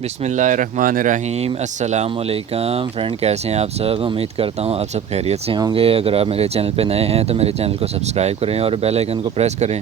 بسم اللہ الرحمن الرحیم۔ السلام علیکم فرینڈ، کیسے ہیں آپ سب؟ امید کرتا ہوں آپ سب خیریت سے ہوں گے۔ اگر آپ میرے چینل پہ نئے ہیں تو میرے چینل کو سبسکرائب کریں اور بیل آئیکن کو پریس کریں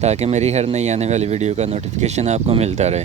تاکہ میری ہر نئی آنے والی ویڈیو کا نوٹیفیکیشن آپ کو ملتا رہے۔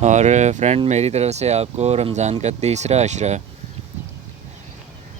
اور فرینڈ، میری طرف سے آپ کو رمضان کا تیسرا عشرہ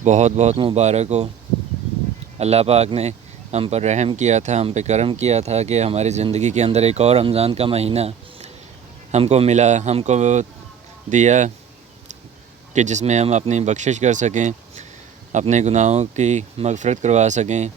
بہت بہت مبارک ہو۔ اللہ پاک نے ہم پر رحم کیا تھا، ہم پہ کرم کیا تھا کہ ہماری زندگی کے اندر ایک اور رمضان کا مہینہ ہم کو ملا، ہم کو دیا کہ جس میں ہم اپنی بخشش کر سکیں، اپنے گناہوں کی مغفرت کروا سکیں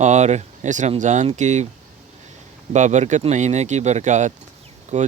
اور اس رمضان کی بابرکت مہینے کی برکات کو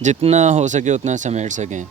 جتنا ہو سکے اتنا سمیٹ سکیں۔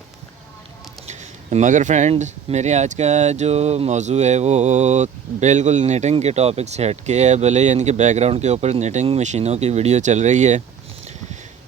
مگر فرینڈ، میرے آج کا جو موضوع ہے وہ بالکل نیٹنگ کے ٹاپک سے ہٹ کے ہے، بھلے یعنی کہ بیک گراؤنڈ کے اوپر نیٹنگ مشینوں کی ویڈیو چل رہی ہے،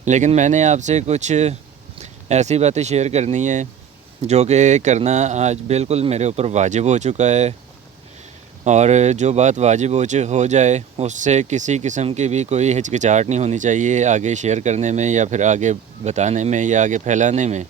لیکن میں نے آپ سے کچھ ایسی باتیں شیئر کرنی ہے جو کہ کرنا آج بالکل میرے اوپر واجب ہو چکا ہے، اور جو بات واجب ہو جائے اس سے کسی قسم کی بھی کوئی ہچکچاہٹ نہیں ہونی چاہیے آگے شیئر کرنے میں یا پھر آگے بتانے میں یا آگے پھیلانے میں۔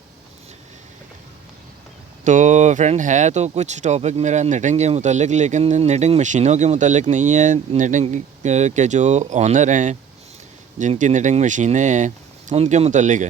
تو فرینڈ، ہے تو کچھ ٹاپک میرا نیٹنگ کے متعلق، لیکن نیٹنگ مشینوں کے متعلق نہیں ہے، نیٹنگ کے جو آنر ہیں، جن کی نیٹنگ مشینیں ہیں، ان کے متعلق ہے۔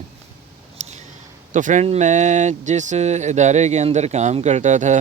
تو فرینڈ، میں جس ادارے کے اندر کام کرتا تھا،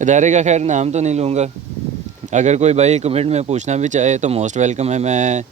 ادارے کا خیر نام تو نہیں لوں گا، اگر کوئی بھائی کمنٹ میں پوچھنا بھی چاہے تو موسٹ ویلکم ہے، میں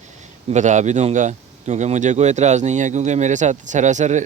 بتا بھی دوں گا، کیونکہ مجھے کوئی اعتراض نہیں ہے، کیونکہ میرے ساتھ سراسر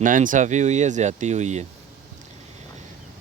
ناانصافی ہوئی ہے، زیادتی ہوئی ہے۔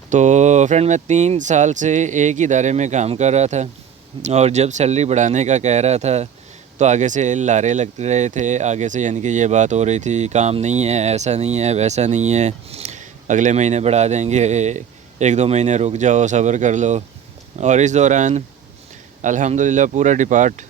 تو فرینڈ، میں 3 سال سے ایک ہی ادارے میں کام کر رہا تھا، اور جب سیلری بڑھانے کا کہہ رہا تھا تو آگے سے لارے لگتے رہے تھے، آگے سے یعنی کہ یہ بات ہو رہی تھی، کام نہیں ہے، ایسا نہیں ہے، ویسا نہیں ہے، اگلے مہینے بڑھا دیں گے، 1-2 مہینے رک جاؤ، صبر کر لو۔ اور اس دوران الحمدللہ پورا ڈپارٹ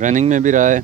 رننگ میں بھی رہا ہے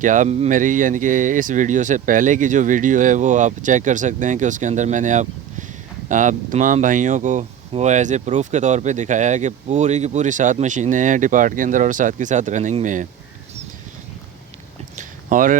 کہ آپ میری یعنی کہ اس ویڈیو سے پہلے کی جو ویڈیو ہے وہ آپ چیک کر سکتے ہیں کہ اس کے اندر میں نے آپ تمام بھائیوں کو وہ ایز اے پروف کے طور پہ دکھایا ہے کہ پوری کی پوری 7 مشینیں ہیں ڈپارٹ کے اندر اور ساتھ کے ساتھ رننگ میں ہیں۔ اور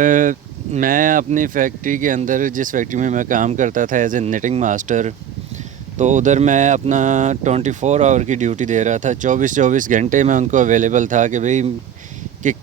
میں اپنی فیکٹری کے اندر، جس فیکٹری میں میں کام کرتا تھا ایز اے نیٹنگ ماسٹر، تو ادھر میں اپنا 24 آور کی ڈیوٹی دے رہا تھا، 24 گھنٹے میں ان کو اویلیبل تھا کہ بھئی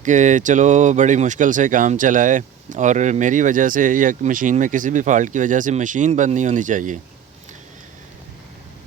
کہ چلو بڑی مشکل سے کام چلائے، اور میری وجہ سے یا مشین میں کسی بھی فالٹ کی وجہ سے مشین بند نہیں ہونی چاہیے۔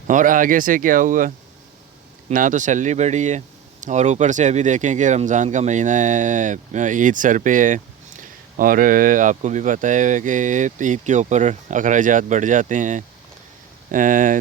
اور آگے سے کیا ہوا، نہ تو سیلری بڑھی ہے، اور اوپر سے ابھی دیکھیں کہ رمضان کا مہینہ ہے، عید سر پہ ہے، اور آپ کو بھی پتہ ہے کہ عید کے اوپر اخراجات بڑھ جاتے ہیں۔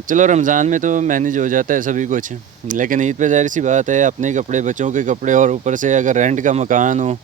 چلو رمضان میں تو مینیج ہو جاتا ہے سبھی کچھ، لیکن عید پہ ظاہر سی بات ہے، اپنے کپڑے، بچوں کے کپڑے، اور اوپر سے اگر رینٹ کا مکان ہو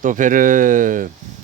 تو پھر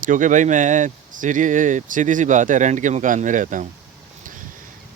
کیونکہ بھائی میں سیدھی سی بات ہے، رینٹ کے مکان میں رہتا ہوں،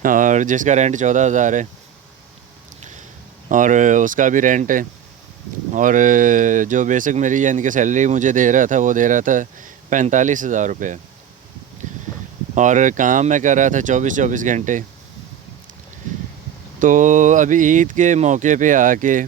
اور جس کا رینٹ 14,000 ہے، اور اس کا بھی رینٹ ہے، اور جو بیسک میری یعنی کہ سیلری مجھے دے رہا تھا وہ دے رہا تھا 45,000 روپے، اور کام میں کر رہا تھا 24 گھنٹے۔ تو ابھی عید کے موقع پہ آ کے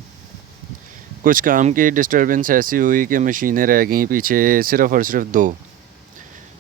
کچھ کام کی ڈسٹربنس ایسی ہوئی کہ مشینیں رہ گئیں پیچھے، صرف اور صرف 2،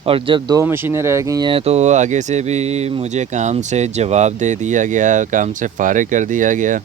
اور جب 2 مشینیں رہ گئی ہیں تو آگے سے بھی مجھے کام سے جواب دے دیا گیا، کام سے فارغ کر دیا گیا،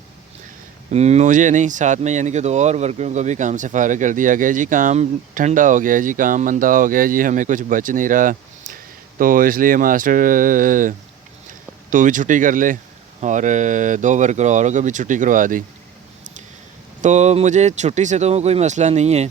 مجھے نہیں، ساتھ میں یعنی کہ 2 اور ورکروں کو بھی کام سے فارغ کر دیا گیا۔ جی کام ٹھنڈا ہو گیا، جی کام مندہ ہو گیا، جی ہمیں کچھ بچ نہیں رہا، تو اس لیے ماسٹر تو بھی چھٹی کر لے، اور 2 ورکر اوروں کو بھی چھٹی کروا دی۔ تو مجھے چھٹی سے تو کوئی مسئلہ نہیں ہے،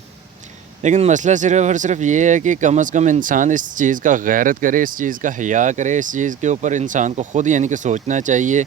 لیکن مسئلہ صرف اور صرف یہ ہے کہ کم از کم انسان اس چیز کا غیرت کرے، اس چیز کا حیا کرے، اس چیز کے اوپر انسان کو خود یعنی کہ سوچنا چاہیے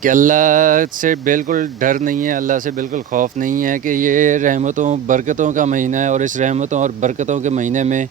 کہ اللہ سے بالکل ڈر نہیں ہے، اللہ سے بالکل خوف نہیں ہے، کہ یہ رحمتوں برکتوں کا مہینہ ہے، اور اس رحمتوں اور برکتوں کے مہینے میں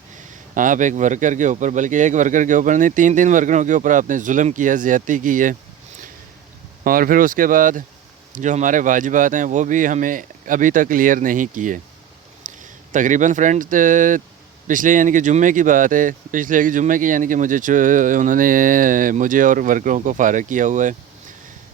آپ ایک ورکر کے اوپر، بلکہ ایک ورکر کے اوپر نہیں، 3 ورکروں کے اوپر آپ نے ظلم کیا، زیادتی کی ہے، اور پھر اس کے بعد جو ہمارے واجبات ہیں وہ بھی ہمیں ابھی تک کلیئر نہیں کیے۔ تقریباً فرینڈ پچھلے یعنی کہ جمعے کی بات ہے، پچھلے جمعے کی یعنی کہ انہوں نے مجھے اور ورکروں کو فارغ کیا ہوا ہے،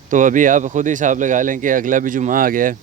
تو ابھی آپ خود ہی حساب لگا لیں کہ اگلا بھی جمعہ آ گیا ہے،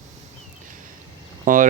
اور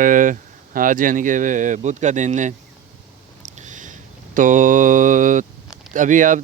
آج یعنی کہ بدھ کا دن ہے، تو ابھی آپ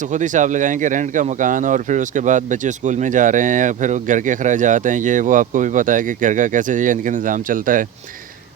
خود ہی حساب لگائیں کہ رینٹ کا مکان اور پھر اس کے بعد بچے اسکول میں جا رہے ہیں، پھر گھر کے اخراجات ہیں، یہ وہ آپ کو بھی پتہ ہے کہ گھر کا کیسے یعنی کہ نظام چلتا ہے.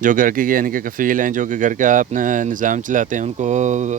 جو گھر کی یعنی کہ کفیل ہیں، جو کہ گھر کا اپنا نظام چلاتے ہیں، ان کو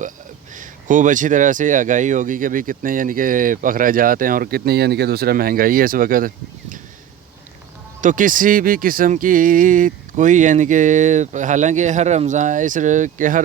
خوب اچھی طرح سے آگاہی ہوگی کہ بھی کتنے یعنی کہ اخراجات ہیں اور کتنی یعنی کہ دوسرا مہنگائی ہے اس وقت. تو کسی بھی قسم کی کوئی یعنی کہ حالانکہ ہر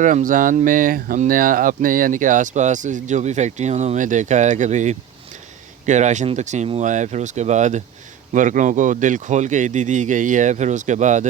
رمضان میں ہم نے اپنے یعنی کہ آس پاس جو بھی فیکٹریوں انہوں میں دیکھا ہے کہ بھی کہ راشن تقسیم ہوا ہے، پھر اس کے بعد ورکروں کو دل کھول کے عیدی دی گئی ہے، پھر اس کے بعد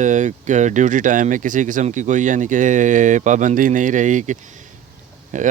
ڈیوٹی ٹائم میں کسی قسم کی کوئی یعنی کہ پابندی نہیں رہی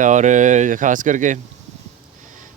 اور خاص کر کے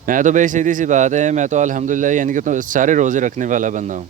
میں تو بھائی سیدھی سی بات ہے، میں تو الحمدللہ یعنی کہ تو سارے روزے رکھنے والا بندہ ہوں.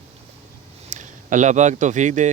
اللہ پاک توفیق دے،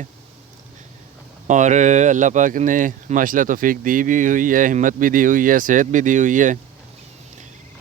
اور اللہ پاک نے ماشاءاللہ توفیق دی بھی ہوئی ہے، ہمت بھی دی ہوئی ہے، صحت بھی دی ہوئی ہے.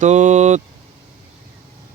تو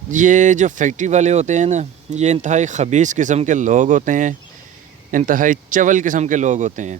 یہ جو فیکٹری والے ہوتے ہیں نا، یہ انتہائی خبیث قسم کے لوگ ہوتے ہیں، انتہائی چول قسم کے لوگ ہوتے ہیں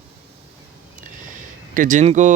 کہ جن کو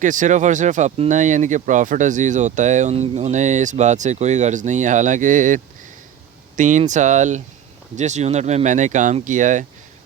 کہ صرف اور صرف اپنا یعنی کہ پروفٹ عزیز ہوتا ہے. انہیں اس بات سے کوئی غرض نہیں ہے. حالانکہ 3 سال جس یونٹ میں نے کام کیا ہے،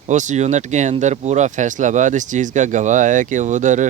اس یونٹ کے اندر پورا فیصل آباد اس چیز کا گواہ ہے کہ ادھر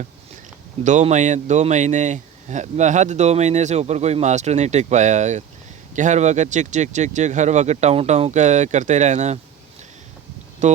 2 مہینے حد 2 مہینے سے اوپر کوئی ماسٹر نہیں ٹک پایا کہ ہر وقت چک ہر وقت ٹاؤں کرتے رہنا. تو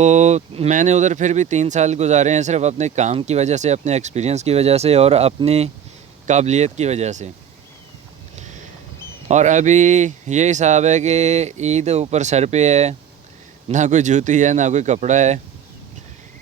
میں نے ادھر پھر بھی 3 سال گزارے ہیں صرف اپنے کام کی وجہ سے، اپنے ایکسپیرینس کی وجہ سے اور اپنی قابلیت کی وجہ سے. اور ابھی یہ حساب ہے کہ عید اوپر سر پہ ہے، نہ کوئی جوتی ہے، نہ کوئی کپڑا ہے.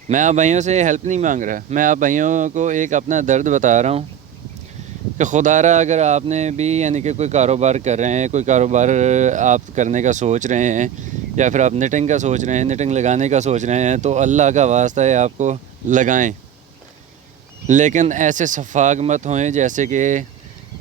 میں آپ بھائیوں سے ہیلپ نہیں مانگ رہا، میں آپ بھائیوں کو ایک اپنا درد بتا رہا ہوں کہ خدا را اگر آپ نے بھی یعنی کہ کوئی کاروبار کر رہے ہیں، کوئی کاروبار آپ کرنے کا سوچ رہے ہیں، یا پھر آپ نٹنگ کا سوچ رہے ہیں، نٹنگ لگانے کا سوچ رہے ہیں، تو اللہ کا واسطہ ہے آپ کو لگائیں، لیکن ایسے سفاک مت ہوئیں جیسے کہ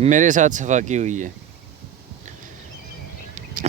میرے ساتھ سفاکی ہوئی ہے.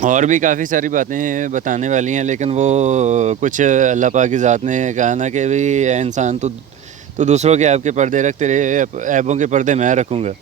اور بھی کافی ساری باتیں بتانے والی ہیں، لیکن وہ کچھ اللہ پاک کی ذات نے کہا نا کہ بھی اے انسان تو دوسروں کے عیب کے پردے رکھ، تیرے عیبوں کے پردے میں رکھوں گا.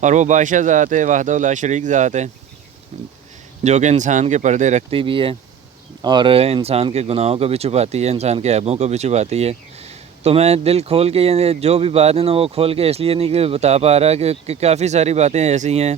اور وہ بادشاہ ذات ہے، وحدہ لا شریک ذات ہے، جو کہ انسان کے پردے رکھتی بھی ہے اور انسان کے گناہوں کو بھی چھپاتی ہے، انسان کے عیبوں کو بھی چھپاتی ہے. تو میں دل کھول کے یعنی جو بھی بات ہے نا وہ کھول کے اس لیے نہیں کہ بتا پا رہا کہ کافی ساری باتیں ایسی ہیں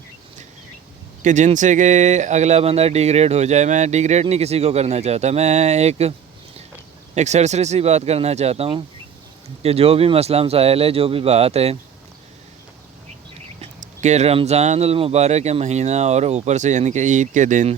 کہ جن سے کہ اگلا بندہ ڈیگریڈ ہو جائے. میں ڈیگریڈ نہیں کسی کو کرنا چاہتا، میں ایک سرسری سی بات کرنا چاہتا ہوں کہ جو بھی مسئلہ مسائل ہے، جو بھی بات ہے کہ رمضان المبارک کے مہینہ اور اوپر سے یعنی کہ عید کے دن،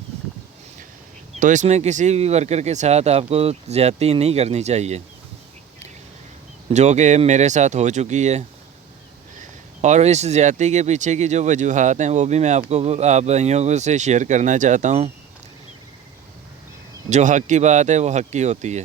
تو اس میں کسی بھی ورکر کے ساتھ آپ کو زیادتی نہیں کرنی چاہیے، جو کہ میرے ساتھ ہو چکی ہے. اور اس زیادتی کے پیچھے کی جو وجوہات ہیں وہ بھی میں آپ بھائیوں سے شیئر کرنا چاہتا ہوں. جو حق کی بات ہے وہ حق کی ہوتی ہے.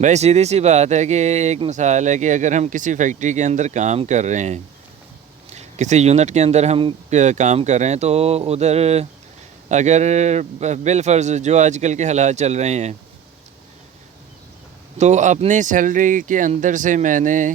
بھائی سیدھی سی بات ہے کہ ایک مثال ہے کہ اگر ہم کسی فیکٹری کے اندر کام کر رہے ہیں، کسی یونٹ کے اندر ہم کام کر رہے ہیں، تو ادھر اگر بالفرض جو آج کل کے حالات چل رہے ہیں، تو اپنی سیلری کے اندر سے میں نے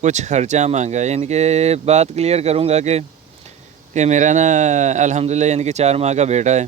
کچھ خرچہ مانگا. یعنی کہ بات کلیئر کروں گا کہ میرا نا الحمدللہ یعنی کہ 4 ماہ کا بیٹا ہے،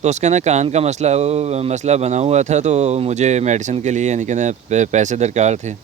تو اس کا نا کان کا مسئلہ بنا ہوا تھا، تو مجھے میڈیسن کے لیے یعنی کہ نا پیسے درکار تھے.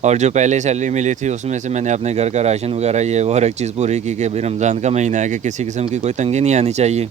اور جو پہلے سیلری ملی تھی اس میں سے میں نے اپنے گھر کا راشن وغیرہ یہ وہ ہر ایک چیز پوری کی کہ بھی رمضان کا مہینہ ہے کہ کسی قسم کی کوئی تنگی نہیں آنی چاہیے.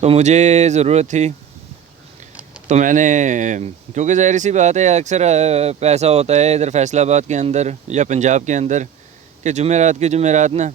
تو مجھے ضرورت تھی، تو میں نے کیونکہ ظاہر سی بات ہے اکثر پیسہ ہوتا ہے ادھر فیصل آباد کے اندر یا پنجاب کے اندر کہ جمعرات نا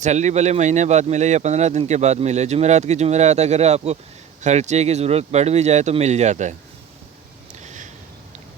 سیلری بھلے مہینے بعد ملے یا 15 دن کے بعد ملے، جمعرات اگر آپ کو خرچے کی ضرورت پڑ بھی جائے تو مل جاتا ہے.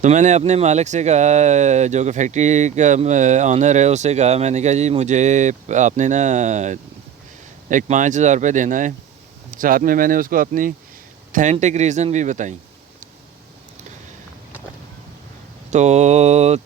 تو میں نے اپنے مالک سے کہا، جو کہ فیکٹری کا آنر ہے، اس سے کہا، میں نے کہا جی مجھے آپ نے نا ایک 5,000 روپے دینا ہے. ساتھ میں نے اس کو اپنی تھینٹک ریزن بھی بتائیں. تو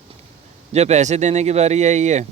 جب پیسے دینے کی باری آئی ہے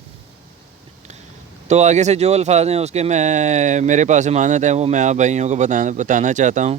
تو آگے سے جو الفاظ ہیں اس کے میرے پاس امانت ہے، وہ میں آپ بھائیوں کو بتانا چاہتا ہوں.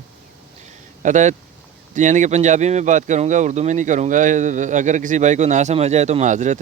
یعنی کہ پنجابی میں بات کروں گا، اردو میں نہیں کروں گا. اگر کسی بھائی کو نہ سمجھ آئے تو معذرت.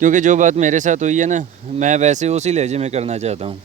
کیونکہ جو بات میرے ساتھ ہوئی ہے نا، میں ویسے اسی لہجے میں کرنا چاہتا ہوں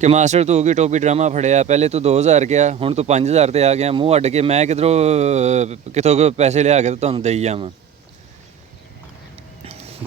کہ ماسٹر تو ہوگی ٹوپی ڈرامہ پھڑیا، پہلے تو 2000 گیا، ہن تو 5000 تے آ گیا، منہ اڈ کے میں کتوں کو پیسے لیا کے تمہیں دئی جاواں۔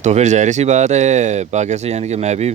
تو پھر ظاہر سی بات ہے پاکستان سے یعنی کہ میں بھی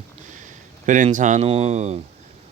پھر انسان ہوں،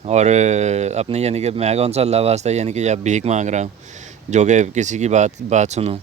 اور اپنے یعنی کہ میں کون سا اللہ واسطہ یعنی کہ اب بھیک مانگ رہا ہوں جو کہ کسی کی بات سنوں۔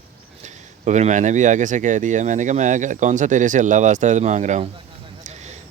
تو پھر میں نے بھی آگے سے کہہ دیا، میں نے کہا میں کون سا تیرے سے اللہ واسطہ مانگ رہا ہوں،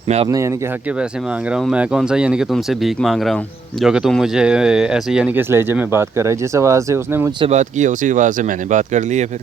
میں اپنے یعنی کہ حق کے پیسے مانگ رہا ہوں، میں کون سا یعنی کہ تم سے بھیک مانگ رہا ہوں جو کہ تم مجھے ایسے یعنی کہ اس لہجے میں بات کر رہا ہے۔ جس آواز سے اس نے مجھ سے بات کی ہے اسی آواز سے میں نے بات کر لی ہے۔ پھر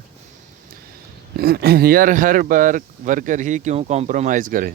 یار ہر بار ورکر ہی کیوں کمپرومائز کرے،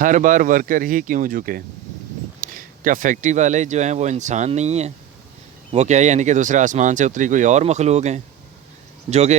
ہر بار ورکر ہی کیوں جھکے؟ کیا فیکٹری والے جو ہیں وہ انسان نہیں ہیں؟ وہ کیا یعنی کہ دوسرے آسمان سے اتری کوئی اور مخلوق ہیں جو کہ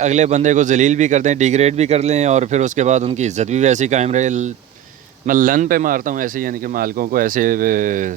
اگلے بندے کو ذلیل بھی کر دیں، ڈیگریڈ بھی کر لیں، اور پھر اس کے بعد ان کی عزت بھی ویسی قائم رہے؟ میں لن پہ مارتا ہوں ایسے یعنی کہ مالکوں کو، ایسے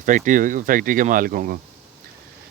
فیکٹری کے مالکوں کو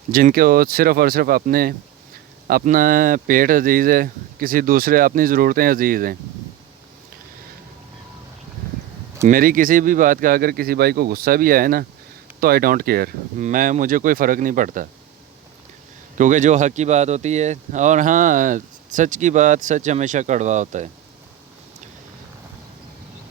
جن کو صرف اور صرف اپنا پیٹ عزیز ہے، کسی دوسرے اپنی ضرورتیں عزیز ہیں۔ میری کسی بھی بات کا اگر کسی بھائی کو غصہ بھی آئے نا تو آئی ڈونٹ کیئر، مجھے کوئی فرق نہیں پڑتا، کیونکہ جو حق کی بات ہوتی ہے، اور ہاں سچ کی بات، سچ ہمیشہ کڑوا ہوتا ہے۔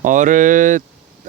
اور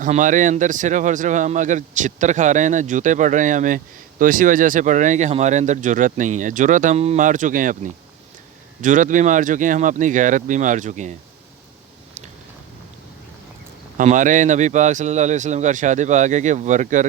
ہمارے اندر صرف اور صرف ہم اگر چھتر کھا رہے ہیں نا، جوتے پڑ رہے ہیں ہمیں، تو اسی وجہ سے پڑ رہے ہیں کہ ہمارے اندر جرت نہیں ہے۔ جرت ہم مار چکے ہیں، اپنی جرت بھی مار چکے ہیں، ہم اپنی غیرت بھی مار چکے ہیں۔ ہمارے نبی پاک صلی اللہ علیہ وسلم کا ارشاد پاک ہے کہ ورکر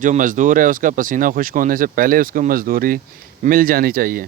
جو مزدور ہے اس کا پسینہ خشک ہونے سے پہلے اس کو مزدوری مل جانی چاہیے۔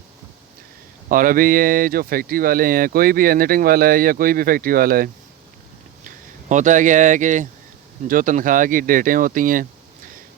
اور ابھی یہ جو فیکٹری والے ہیں، کوئی بھی نیٹنگ والا ہے یا کوئی بھی فیکٹری والا ہے، ہوتا کیا ہے کہ جو تنخواہ کی ڈیٹیں ہوتی ہیں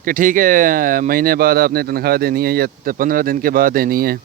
کہ ٹھیک ہے مہینے بعد آپ نے تنخواہ دینی ہے یا 15 دن کے بعد دینی ہے،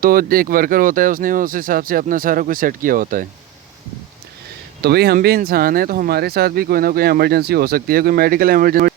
تو ایک ورکر ہوتا ہے، اس نے اس حساب سے اپنا سارا کچھ سیٹ کیا ہوتا ہے۔ تو بھئی ہم بھی انسان ہیں، تو ہمارے ساتھ بھی کوئی نہ کوئی ایمرجنسی ہو سکتی ہے، کوئی میڈیکل ایمرجنسی